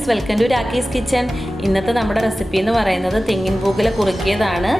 Friends, welcome to Rakhi's kitchen. ഇന്നത്തെ നമ്മുടെ recipe എന്ന് പറയുന്നത് തെങ്ങിൻ പൂക്കുല കുറുക്കിയതാണ്.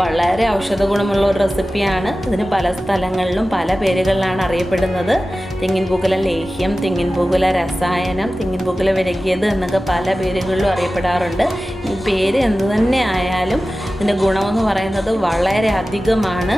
വളരെ ഔഷധ ഗുണമുള്ള ഒരു റെസിപ്പിയാണ്. ഇതിന് പല സ്ഥലങ്ങളിലും പല പേരുകളിലാണ് അറിയപ്പെടുന്നത്. തെങ്ങിൻ പൂക്കുല ലേഹ്യം, തെങ്ങിൻ പൂക്കുല രസായനം, തെങ്ങിൻ പൂക്കുല വിരകിയത് എന്നൊക്കെ പല പേരുകളിലും അറിയപ്പെടാറുണ്ട്. ഈ പേര് എന്ത് തന്നെ ആയാലും ഇതിൻ്റെ ഗുണമെന്ന് പറയുന്നത് വളരെ അധികമാണ്.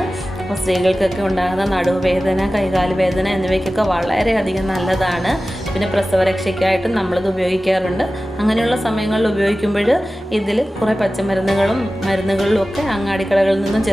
സ്ത്രീകൾക്കൊക്കെ ഉണ്ടാകുന്ന നടുവേദന, കൈകാല് വേദന എന്നിവയ്ക്കൊക്കെ വളരെയധികം നല്ലതാണ്. പിന്നെ പ്രസവരക്ഷയ്ക്കായിട്ടും നമ്മളിത് ഉപയോഗിക്കാറുണ്ട്. അങ്ങനെയുള്ള സമയങ്ങളിൽ ഉപയോഗിക്കുമ്പോൾ ഇതിൽ കുറേ പച്ചമരുന്നുകളും മരുന്നുകളിലും ഒക്കെ അങ്ങാടിക്കടകളിൽ നിന്നും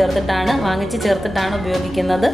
വാങ്ങിച്ച് ചേർത്തിട്ടാണ് ഉപയോഗിക്കുന്നത്.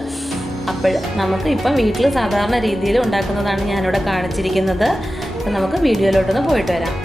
അപ്പോൾ നമുക്ക് ഇപ്പം വീട്ടിൽ സാധാരണ രീതിയിൽ ഉണ്ടാക്കുന്നതാണ് ഞാനിവിടെ കാണിച്ചിരിക്കുന്നത്. അപ്പം നമുക്ക് വീഡിയോയിലോട്ടൊന്ന് പോയിട്ട് വരാം.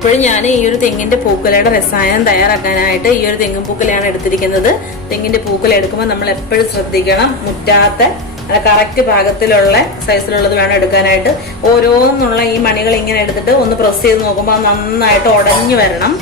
ഇപ്പോഴും ഞാൻ ഈ ഒരു തെങ്ങിന്റെ പൂക്കുലയുടെ രസായനം തയ്യാറാക്കാനായിട്ട് ഈ ഒരു തെങ്ങിൻ പൂക്കുലയാണ് എടുത്തിരിക്കുന്നത്. തെങ്ങിന്റെ പൂക്കുല എടുക്കുമ്പോൾ നമ്മൾ എപ്പോഴും ശ്രദ്ധിക്കണം, മുറ്റാത്ത നല്ല കറക്റ്റ് ഭാഗത്തിലുള്ള സൈസിലുള്ളത് വേണം എടുക്കാനായിട്ട്. ഓരോന്നുള്ള ഈ മണികൾ ഇങ്ങനെ എടുത്തിട്ട് ഒന്ന് പ്രസ് ചെയ്ത് നോക്കുമ്പോൾ അത് നന്നായിട്ട് ഉടഞ്ഞു വരണം.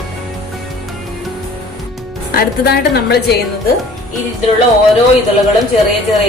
അടുത്തതായിട്ട് നമ്മൾ ചെയ്യുന്നത് ഈ ഇതിലുള്ള ഓരോ ഇതളുകളും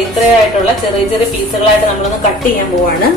ഇത്രയായിട്ടുള്ള ചെറിയ പീസുകളായിട്ട് നമ്മളൊന്ന് കട്ട് ചെയ്യാൻ പോവാണ്.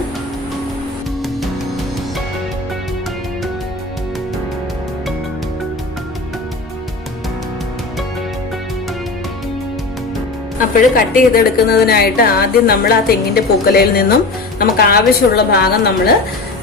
അപ്പോൾ കട്ട് ചെയ്തെടുക്കുന്നതിനായിട്ട് ആദ്യം നമ്മൾ ആ തെങ്ങിന്റെ പൂക്കുലയിൽ നിന്നും നമുക്ക് ആവശ്യമുള്ള ഭാഗം നമ്മൾ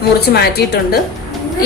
മുറിച്ച് മാറ്റിയിട്ടുണ്ട്.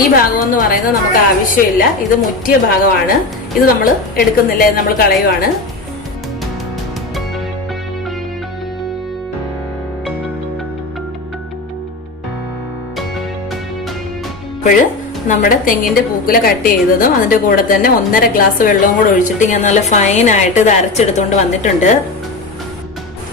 ഈ ഭാഗം എന്ന് പറയുന്നത് നമുക്ക് ആവശ്യമില്ല, ഇത് മുറ്റിയ ഭാഗമാണ്. ഇത് നമ്മൾ എടുക്കുന്നില്ല, നമ്മൾ കളയുവാണ്. അപ്പോൾ നമ്മുടെ തെങ്ങിന്റെ പൂക്കുല കട്ട് ചെയ്തതും അതിന്റെ കൂടെ തന്നെ 1.5 ഗ്ലാസ് വെള്ളവും കൂടെ ഒഴിച്ചിട്ട് ഞാൻ നല്ല ഫൈനായിട്ട് ഇത് അരച്ചെടുത്തുകൊണ്ട് വന്നിട്ടുണ്ട്.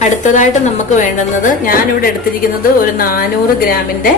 അടുത്തതായിട്ട് നമുക്ക് വേണ്ടുന്നത്, ഞാനിവിടെ എടുത്തിരിക്കുന്നത് ഒരു 400 ഗ്രാമിന്റെ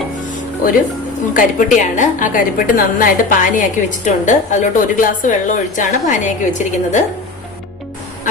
ഒരു കരിപ്പെട്ടിയാണ്. ആ കരിപ്പെട്ടി നന്നായിട്ട് പാനിയാക്കി വെച്ചിട്ടുണ്ട്. അതിലോട്ട് 1 ഗ്ലാസ് വെള്ളം ഒഴിച്ചാണ് പാനിയാക്കി വെച്ചിരിക്കുന്നത്.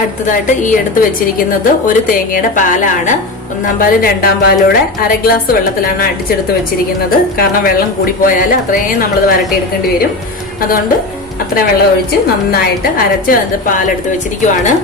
അടുത്തതായിട്ട് ഈ എടുത്ത് വെച്ചിരിക്കുന്നത് ഒരു തേങ്ങയുടെ പാലാണ്. 1-ാം പാലും 2-ാം പാലൂടെ 1/2 ഗ്ലാസ് വെള്ളത്തിലാണ് അടിച്ചെടുത്ത് വെച്ചിരിക്കുന്നത്. കാരണം വെള്ളം കൂടിപ്പോയാൽ അത്രയും നമ്മളത് വരട്ടിയെടുക്കേണ്ടി വരും. അതുകൊണ്ട് അത്രയും വെള്ളം ഒഴിച്ച് നന്നായിട്ട് അരച്ച് അതിന്റെ പാലെടുത്ത് വെച്ചിരിക്കുവാണ്.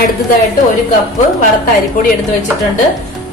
അടുത്തതായിട്ട് 1 കപ്പ് വറുത്ത അരിപ്പൊടി എടുത്ത് വെച്ചിട്ടുണ്ട്.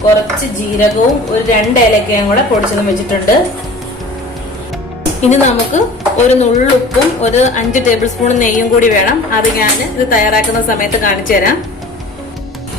കുറച്ച് ജീരകവും ഒരു 2 ഏലക്കയും കൂടെ പൊടിച്ചതും വെച്ചിട്ടുണ്ട്. ഇനി നമുക്ക് ഒരു നുള്ളുപ്പും ഒരു 5 ടേബിൾ സ്പൂൺ നെയ്യും കൂടി വേണം. അത് ഞാൻ ഇത് തയ്യാറാക്കുന്ന സമയത്ത് കാണിച്ചു തരാം.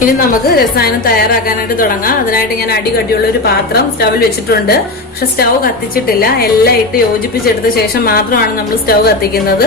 ഇനി നമുക്ക് രസായനം തയ്യാറാക്കാനായിട്ട് തുടങ്ങാം. അതിനായിട്ട് ഞാൻ അടികട്ടിയുള്ള ഒരു പാത്രം സ്റ്റൗവിൽ വെച്ചിട്ടുണ്ട്. പക്ഷെ സ്റ്റൗ കത്തിച്ചിട്ടില്ല. എല്ലാം ഇട്ട് യോജിപ്പിച്ചെടുത്ത ശേഷം മാത്രമാണ് നമ്മൾ സ്റ്റൗ കത്തിക്കുന്നത്.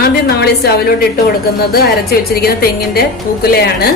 ആദ്യം നമ്മൾ ഈ സ്റ്റൗവിലോട്ട് ഇട്ട് കൊടുക്കുന്നത് അരച്ചു വെച്ചിരിക്കുന്ന തെങ്ങിന്റെ പൂക്കുലയാണ്.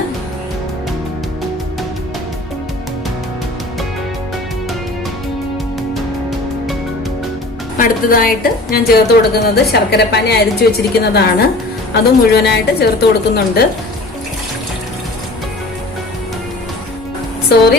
അടുത്തതായിട്ട് ഞാൻ ചേർത്ത് കൊടുക്കുന്നത് ശർക്കരപ്പാനി അരിച്ചു വെച്ചിരിക്കുന്നതാണ്. അത് മുഴുവനായിട്ട് ചേർത്ത് കൊടുക്കുന്നുണ്ട്.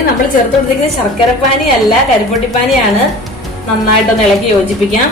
നമ്മൾ ചേർത്ത് കൊടുത്തിരിക്കുന്നത് ശർക്കരപ്പാനി അല്ല, കരിപ്പൊട്ടിപ്പാനിയാണ്. നന്നായിട്ടൊന്ന് ഇളക്കി യോജിപ്പിക്കാം.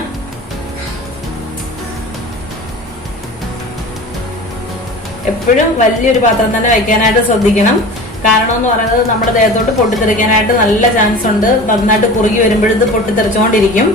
എപ്പോഴും വലിയൊരു പാത്രം തന്നെ വയ്ക്കാനായിട്ട് ശ്രദ്ധിക്കണം. കാരണം എന്ന് പറയുന്നത് നമ്മുടെ ദേഹത്തോട്ട് പൊട്ടിത്തെറിക്കാനായിട്ട് നല്ല ചാൻസ് ഉണ്ട്. നന്നായിട്ട് കുറുകി വരുമ്പോഴത് പൊട്ടിത്തെറിച്ചുകൊണ്ടിരിക്കും.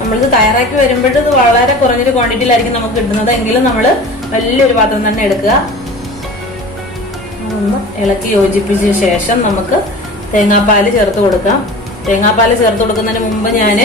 നമ്മളിത് തയ്യാറാക്കി വരുമ്പോഴത് വളരെ കുറഞ്ഞൊരു ക്വാണ്ടിറ്റിയിലായിരിക്കും നമുക്ക് കിട്ടുന്നത്. എങ്കിലും നമ്മൾ വലിയൊരു പാത്രം തന്നെ എടുക്കുക. ഒന്ന് ഇളക്കി യോജിപ്പിച്ച ശേഷം നമുക്ക് തേങ്ങാപ്പാല് ചേർത്ത് കൊടുക്കാം. തേങ്ങാപ്പാല് ചേർത്ത് കൊടുക്കുന്നതിന് മുമ്പ് ഞാൻ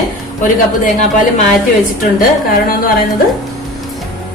1 കപ്പ് തേങ്ങാപ്പാല് മാറ്റി വെച്ചിട്ടുണ്ട്. കാരണം എന്ന് പറയുന്നത്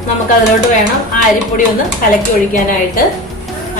നമുക്ക് അതിലോട്ട് വേണം ആ അരിപ്പൊടി ഒന്ന് കലക്കി ഒഴിക്കാനായിട്ട്.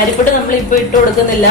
അരിപ്പൊടി നമ്മൾ ഇപ്പൊ ഇട്ട് കൊടുക്കുന്നില്ല.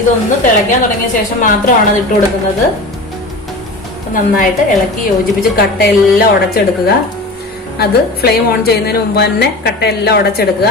ഇതൊന്ന് തിളയ്ക്കാൻ തുടങ്ങിയ ശേഷം മാത്രമാണ് അത് ഇട്ട് കൊടുക്കുന്നത്. നന്നായിട്ട് ഇളക്കി യോജിപ്പിച്ച് കട്ടയെല്ലാം ഉടച്ചെടുക്കുക. അത് ഫ്ലെയിം ഓൺ ചെയ്യുന്നതിന് മുമ്പ് തന്നെ കട്ടയെല്ലാം ഉടച്ചെടുക്കുക.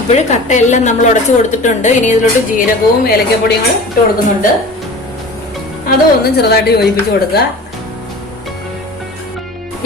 അപ്പോഴും കട്ടയെല്ലാം നമ്മൾ ഉടച്ചു കൊടുത്തിട്ടുണ്ട്. ഇനി ഇതിലോട്ട് ജീരകവും ഏലക്കപ്പൊടിയും കൂടെ ഇട്ട് കൊടുക്കുന്നുണ്ട്. അതും ഒന്ന് ചെറുതായിട്ട് യോജിപ്പിച്ച് കൊടുക്കുക.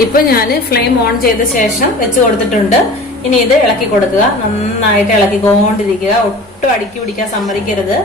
ഇപ്പൊ ഞാൻ ഫ്ലെയിം ഓൺ ചെയ്ത ശേഷം വെച്ച് കൊടുത്തിട്ടുണ്ട്. ഇനി ഇത് ഇളക്കി കൊടുക്കുക. നന്നായിട്ട് ഇളക്കിക്കൊണ്ടിരിക്കുക. ഒട്ടും അടുക്കി പിടിക്കാൻ സമ്മതിക്കരുത്.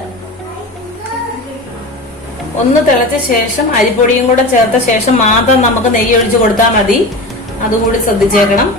ഒന്ന് തിളച്ച ശേഷം അരിപ്പൊടിയും കൂടെ ചേർത്ത ശേഷം മാത്രം നമുക്ക് നെയ്യ് ഒഴിച്ച് കൊടുത്താൽ മതി. അതും കൂടി ശ്രദ്ധിച്ചേക്കണം.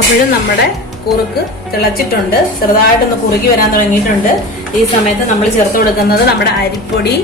അപ്പോഴും നമ്മുടെ കുറുക്ക് തിളച്ചിട്ടുണ്ട്. ചെറുതായിട്ടൊന്ന് കുറുകി വരാൻ തുടങ്ങിയിട്ടുണ്ട്. ഈ സമയത്ത് നമ്മൾ ചേർത്ത് കൊടുക്കുന്നത് നമ്മുടെ അരിപ്പൊടി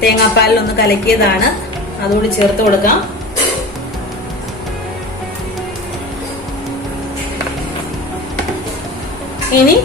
തേങ്ങാപ്പാലിൽ ഒന്ന് കലക്കിയതാണ്, അതുകൂടി ചേർത്ത് കൊടുക്കാം. ഇനി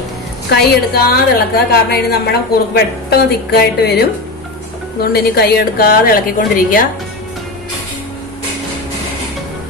കൈ എടുക്കാതെ ഇളക്കുക, കാരണം ഇനി നമ്മുടെ കുറുക്ക് പെട്ടെന്ന് തിക്കായിട്ട് വരും. അതുകൊണ്ട് ഇനി കൈ എടുക്കാതെ ഇളക്കിക്കൊണ്ടിരിക്കുക.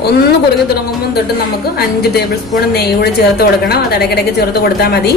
ഒന്ന് കുറുകി തുടങ്ങുമ്പോൾ തൊട്ട് നമുക്ക് 5 ടേബിൾ സ്പൂൺ നെയ്യ് കൂടി ചേർത്ത് കൊടുക്കണം. അത് ഇടയ്ക്കിടയ്ക്ക് ചേർത്ത് കൊടുത്താൽ മതി.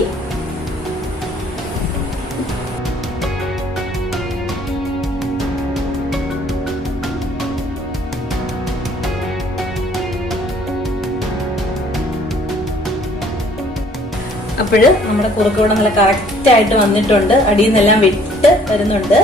അപ്പോഴ് നമ്മുടെ കുറുക്ക് ഇവിടെ നല്ല കറക്റ്റ് ആയിട്ട് വന്നിട്ടുണ്ട്. അടിയിൽ നിന്നെല്ലാം വിട്ട് വരുന്നുണ്ട്.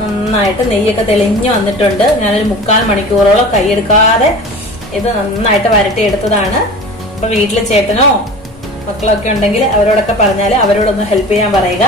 നന്നായിട്ട് നെയ്യൊക്കെ തെളിഞ്ഞു വന്നിട്ടുണ്ട്. ഞാനൊരു 3/4 മണിക്കൂറോളം കൈയെടുക്കാതെ ഇത് നന്നായിട്ട് വരട്ടിയെടുത്തതാണ്. അപ്പൊ വീട്ടില് ചേട്ടനോ മക്കളൊക്കെ ഉണ്ടെങ്കിൽ അവരോടൊക്കെ പറഞ്ഞാല് അവരോടൊന്ന് ഹെൽപ്പ് ചെയ്യാൻ പറയുക.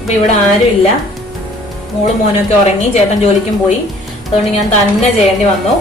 അപ്പൊ ഇവിടെ ആരുമില്ല, മോളും മോനൊക്കെ ഉറങ്ങി, ചേട്ടൻ ജോലിക്കും പോയി. അതുകൊണ്ട് ഞാൻ തന്നെ ചെയ്യേണ്ടി വന്നു.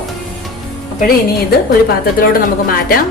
അപ്പോഴേ ഇനി ഇത് ഒരു പാത്രത്തിലോട്ട് നമുക്ക് മാറ്റാം.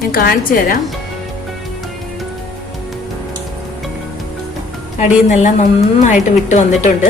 ഞാൻ കാണിച്ചു തരാം. അടിയിൽ നിന്നെല്ലാം നന്നായിട്ട് വിട്ട് വന്നിട്ടുണ്ട്.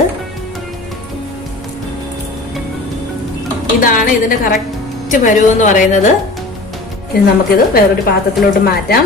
ഇതാണ് ഇതിന്റെ കറക്റ്റ് പരുവെന്ന് പറയുന്നത്. ഇനി നമുക്കിത് വേറൊരു പാത്രത്തിലോട്ട് മാറ്റാം.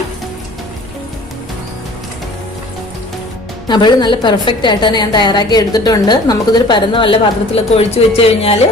അപ്പോൾ നല്ല പെർഫെക്റ്റ് ആയിട്ട് തന്നെ ഞാൻ തയ്യാറാക്കി എടുത്തിട്ടുണ്ട്. നമുക്കിതൊരു പരന്ന വല്ല പാത്രത്തിലൊക്കെ ഒഴിച്ചു വെച്ച് കഴിഞ്ഞാൽ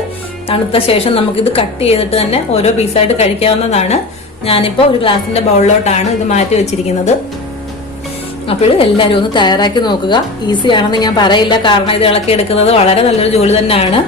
തണുത്ത ശേഷം നമുക്കിത് കട്ട് ചെയ്തിട്ട് തന്നെ ഓരോ പീസായിട്ട് കഴിക്കാവുന്നതാണ്. ഞാനിപ്പോൾ ഒരു ഗ്ലാസിന്റെ ബൗളിലോട്ടാണ് ഇത് മാറ്റി വെച്ചിരിക്കുന്നത്. അപ്പോൾ എല്ലാവരും ഒന്ന് തയ്യാറാക്കി നോക്കുക. ഈസി ആണെന്ന് ഞാൻ പറയില്ല, കാരണം ഇത് ഇളക്കി എടുക്കുന്നത് വളരെ നല്ലൊരു ജോലി തന്നെയാണ്.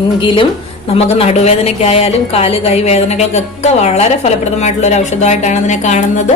എങ്കിലും നമുക്ക് നടുവേദനയ്ക്കായാലും കാല് കൈ വേദനകൾക്കൊക്കെ വളരെ ഫലപ്രദമായിട്ടുള്ള ഒരു ഔഷധമായിട്ടാണ് ഇതിനെ കാണുന്നത്.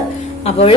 അപ്പോൾ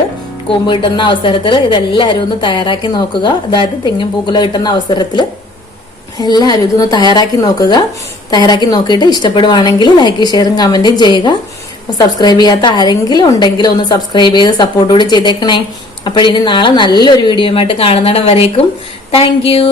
കൂമ്പ് കിട്ടുന്ന അവസരത്തിൽ ഇതെല്ലാവരും ഒന്ന് തയ്യാറാക്കി നോക്കുക. അതായത് തെങ്ങിൻ പൂക്കുല കിട്ടുന്ന അവസരത്തിൽ എല്ലാവരും ഇതൊന്ന് തയ്യാറാക്കി നോക്കുക. തയ്യാറാക്കി നോക്കിയിട്ട് ഇഷ്ടപ്പെടുവാണെങ്കിൽ ലൈക്ക് ഷെയറും കമന്റും ചെയ്യുക. സബ്സ്ക്രൈബ് ചെയ്യാത്ത ആരെങ്കിലും ഉണ്ടെങ്കിൽ ഒന്ന് സബ്സ്ക്രൈബ് ചെയ്ത് സപ്പോർട്ട് കൂടി ചെയ്തേക്കണേ. അപ്പോൾ ഇനി നാളെ നല്ലൊരു വീഡിയോയുമായിട്ട് കാണുന്നിടം വരേക്കും താങ്ക് യു.